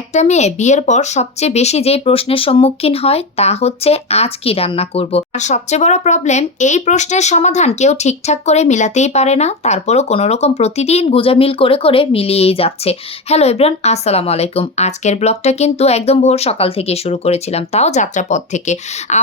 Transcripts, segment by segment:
একটা মেয়ে বিয়ের পর সবচেয়ে বেশি যেই প্রশ্নের সম্মুখীন হয় তা হচ্ছে আজ কি রান্না করব। আর সবচেয়ে বড় প্রবলেম এই প্রশ্নের সমাধান কেউ ঠিকঠাক করে মিলাতেই পারে না, তারপরও কোনো রকম প্রতিদিন গুজামিল করে করে মিলিয়েই যাচ্ছে। হ্যালো এভরিওয়ান, আসসালামু আলাইকুম। আজকের ব্লগটা কিন্তু একদম ভোর সকাল থেকে শুরু করেছিলাম, তাও যাত্রাপথ থেকে।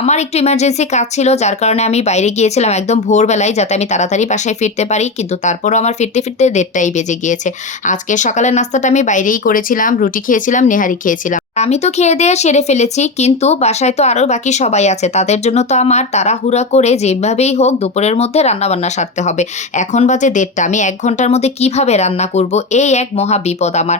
আমার একটু ইমার্জেন্সি কাজ ছিল, যার কারণে আমি বাইরে গিয়েছিলাম একদম ভোরবেলায়, যাতে আমি তাড়াতাড়ি বাসায় ফিরতে পারি, কিন্তু তারপরও আমার ফিরতে ফিরতে 1:30টাই বেজে গিয়েছে। আজকে সকালের নাস্তাটা আমি বাইরেই করেছিলাম, রুটি খেয়েছিলাম, নেহারি খেয়েছিলাম। আমি তো খেয়ে দিয়ে সেরে ফেলেছি, কিন্তু বাসায় তো আরও বাকি সবাই আছে, তাদের জন্য তো আমার তাড়াহুড়া করে যেভাবেই হোক দুপুরের মধ্যে রান্নাবান্না সারতে হবে। এখন বাজে 1:30, আমি 1 ঘন্টার মধ্যে কিভাবে রান্না করব, এই এক মহা বিপদ আমার।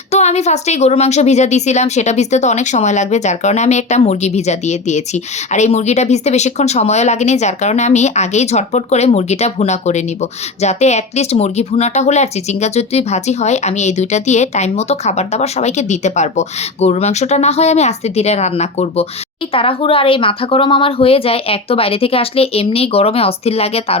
তো আমি ফার্স্টেই গরুর মাংস ভিজা দিয়েছিলাম, সেটা ভিজতে তো অনেক সময় লাগবে, যার কারণে আমি একটা মুরগি ভিজা দিয়ে দিয়েছি। আর এই মুরগিটা ভিজতে বেশিক্ষণ সময়ও লাগেনি, যার কারণে আমি আগেই ঝটপট করে মুরগিটা ভুনা করে নিব, যাতে অ্যাটলিস্ট মুরগি ভুনাটা হলে আর চিচিঙ্গা যদি ভাজি হয়, আমি এই দুইটা দিয়ে টাইম মতো খাবার দাবার সবাইকে দিতে পারবো। গরুর মাংসটা না হয় আমি আস্তে ধীরে রান্না করব। এই তাড়াহুড়ো আর এই মাথা গরম আমার হয়ে যায়। এক তো বাইরে থেকে আসলে এমনিই গরমে অস্থির লাগে, তার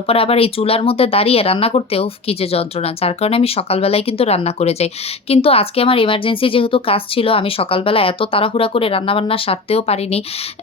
উপর আবার এই চুলার মধ্যে দাঁড়িয়ে রান্না করতে উফ কি যে যন্ত্রণা, যার কারণে আমি সকালবেলায় কিন্তু রান্না করে যাই। কিন্তু আজকে আমার এমার্জেন্সি যেহেতু কাজ ছিল, আমি সকালবেলা এত তাড়াহুড়া করে রান্নাবান্না সারতেও পারিনি।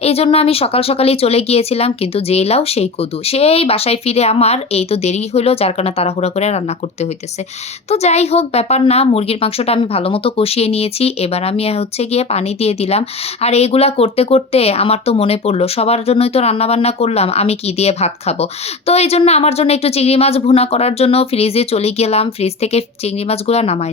এই জন্য আমি সকাল সকালেই চলে গিয়েছিলাম, কিন্তু যেই লাউ সেই কদু, সেই বাসায় ফিরে আমার এই তো দেরি হইলো, যার কারণে তাড়াহুড়া করে রান্না করতে হইতেছে। তো যাই হোক, ব্যাপার না, মুরগির মাংসটা আমি ভালো মতো কষিয়ে নিয়েছি। এবার আমি হচ্ছে গিয়ে পানি দিয়ে দিলাম। আর এইগুলা করতে করতে আমার তো মনে পড়লো সবার জন্যই তো রান্নাবান্না করলাম, আমি কি দিয়ে ভাত খাবো। তো এই জন্য আমার জন্য একটু চিংড়ি মাছ ভুনা করার জন্য ফ্রিজে চলে গেলাম, ফ্রিজ থেকে চিংড়ি মাছগুলো নামাই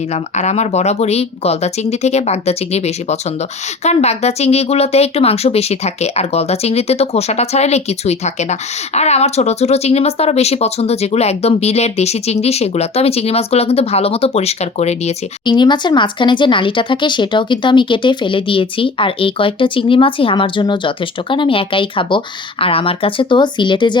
নিলাম। আর আমার বরাবরই গলদা চিংড়ি থেকে বাগদা চিংড়ি বেশি পছন্দ, কারণ বাগদা চিংড়িগুলোতে একটু মাংস বেশি থাকে, আর গলদা চিংড়িতে তো খোসাটা ছাড়াইলে কিছুই থাকে না। আর আমার ছোট ছোট চিংড়ি মাছ তো আরো বেশি পছন্দ, যেগুলো একদম বিলের দেশি চিংড়ি সেগুলো। তো আমি চিংড়ি মাছগুলো কিন্তু ভালো মতো পরিষ্কার করে নিয়েছি। চিংড়ি মাছের মাঝখানে যে নালিটা থাকে সেটাও কিন্তু আমি কেটে ফেলে দিয়েছি। আর এই কয়েকটা চিংড়ি মাছই আমার জন্য যথেষ্ট, কারণ আমি একাই খাবো। আর আমার কাছে তো সিলেটে যে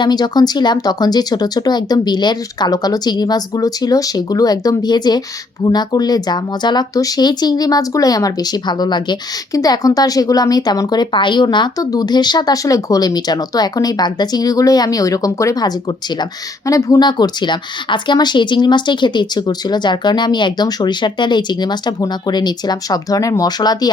আমি যখন ছিলাম তখন যে ছোট ছোট একদম বিলের কালো কালো চিংড়ি মাছগুলো ছিল, সেগুলো একদম ভেজে ভুনা করলে যা মজা লাগতো, সেই চিংড়ি মাছগুলোই আমার বেশি ভালো লাগে। কিন্তু এখন তো আর সেগুলো আমি তেমন করে পাইও না, তো দুধের স্বাদ আসলে ঘোলে মিটানো। তো এখন এই বাগদা চিংড়িগুলোই আমি ওইরকম করে ভাজি করছিলাম, মানে ভুনা করছিলাম। আজকে আমার সেই চিংড়ি মাছটাই খেতে ইচ্ছে করছিল, যার কারণে আমি একদম সরিষার তেলে এই চিংড়ি মাছটা ভুনা করে নিচ্ছিলাম। সব ধরনের মশলা দিয়ে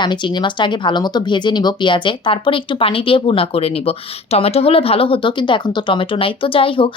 আমি চিংড়ি মাছটা আগে ভালো মতো ভেজে নিব পেঁয়াজে, তারপরে একটু পানি দিয়ে ভুনা করে নিব। টমেটো হলে ভালো হতো, কিন্তু এখন তো টমেটো নাই। তো যাই হোক,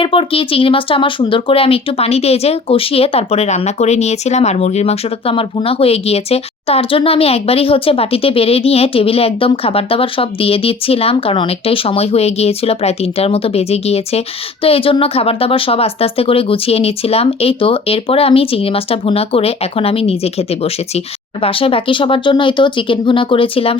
এরপর কি চিংড়ি মাছটা আমার সুন্দর করে আমি একটু পানি দিয়ে যে কষিয়ে তারপরে রান্না করে নিয়েছিলাম। আর মুরগির মাংসটা তো আমার ভুনা হয়ে গিয়েছে, তার জন্য আমি একবারই হচ্ছে বাটিতে বেড়ে নিয়ে টেবিলে একদম খাবার দাবার সব দিয়ে দিচ্ছিলাম, কারণ অনেকটাই সময় হয়ে গিয়েছিল, প্রায় 3টার মতো বেজে গিয়েছে। তো এই জন্য খাবার দাবার সব আস্তে আস্তে করে গুছিয়ে নিচ্ছিলাম। এই তো এরপরে আমি চিংড়ি মাছটা ভুনা করে এখন আমি নিজে খেতে বসেছি। আর বাসায় বাকি সবার জন্য এই তো চিকেন ভুনা করেছিলাম,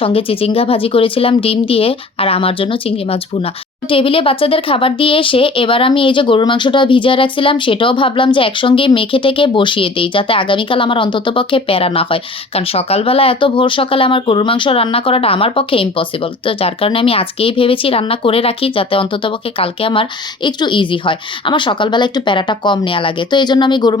সঙ্গে চিচিঙ্গা ভাজি করেছিলাম ডিম দিয়ে, আর আমার জন্য চিংড়ি মাছ ভুনা। টেবিলে বাচ্চাদের খাবার দিয়ে এসে এবার আমি এই যে গরুর মাংসটা ভিজিয়ে রাখছিলাম, সেটাও ভাবলাম যে একসঙ্গে মেখে টেকে বসিয়ে দিই, যাতে আগামীকাল আমার অন্ততপক্ষে প্যারা না হয়। কারণ সকালবেলা এত ভোর সকালে আমার গরুর মাংস রান্না করাটা আমার পক্ষে ইম্পসিবল। তো যার কারণে আমি আজকেই ভেবেছি রান্না করে রাখি, যাতে অন্ততপক্ষে কালকে আমার একটু ইজি হয়, আমার সকালবেলা একটু প্যারাটা কম নেওয়া লাগে। তো এই জন্য আমি গরুর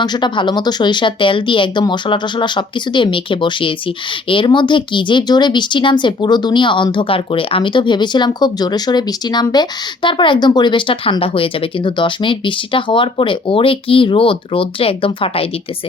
মাংসটা ভালো মতো সরিষার তেল দিয়ে একদম মশলা টশলা সব কিছু দিয়ে মেখে বসিয়েছি। এর মধ্যে কি যে জোরে বৃষ্টি নামছে, পুরো দুনিয়া অন্ধকার করে। আমি তো ভেবেছিলাম খুব জোরে সোরে বৃষ্টি নামবে, তারপর একদম পরিবেশটা ঠান্ডা হয়ে যাবে, কিন্তু 10 মিনিট বৃষ্টিটা হওয়ার পরে ওরে কি রোদ, রোদ্রে একদম ফাটাই দিতেছে,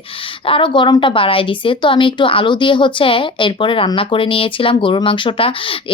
আরও গরমটা বাড়ায় দিছে। তো আমি একটু আলু দিয়ে হচ্ছে এরপরে রান্না করে নিয়েছিলাম গরুর মাংসটা।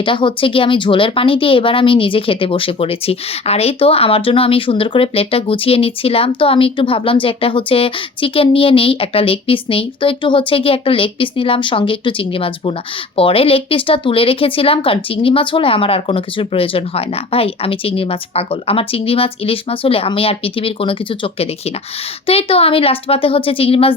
এটা হচ্ছে গিয়ে আমি ঝোলের পানি দিয়ে এবার আমি নিজে খেতে বসে পড়েছি। আর এই তো আমার জন্য আমি সুন্দর করে প্লেটটা গুছিয়ে নিচ্ছিলাম। তো আমি একটু ভাবলাম যে একটা হচ্ছে চিকেন নিয়ে নেই, একটা লেগ পিস নেই। তো একটু হচ্ছে গিয়ে একটা লেগ পিস নিলাম, সঙ্গে একটু চিংড়ি মাছ ভুনা। পরে লেগ পিসটা তুলে রেখেছিলাম, কারণ চিংড়ি মাছ হলে আমার আর কোনো কিছুর প্রয়োজন হয় না। ভাই আমি চিংড়ি মাছ পাগল, আমার চিংড়ি মাছ ইলিশ মাছ হলে আমি আর পৃথিবীর কোনো কিছু চোখে দেখি না। তো এই তো আমি লাস্ট পাতে হচ্ছে চিংড়ি মাছ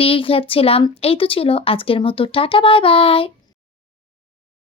দিয়েই খাচ্ছিলাম। এই তো ছিল আজকের মতো, টাটা বাই বাই।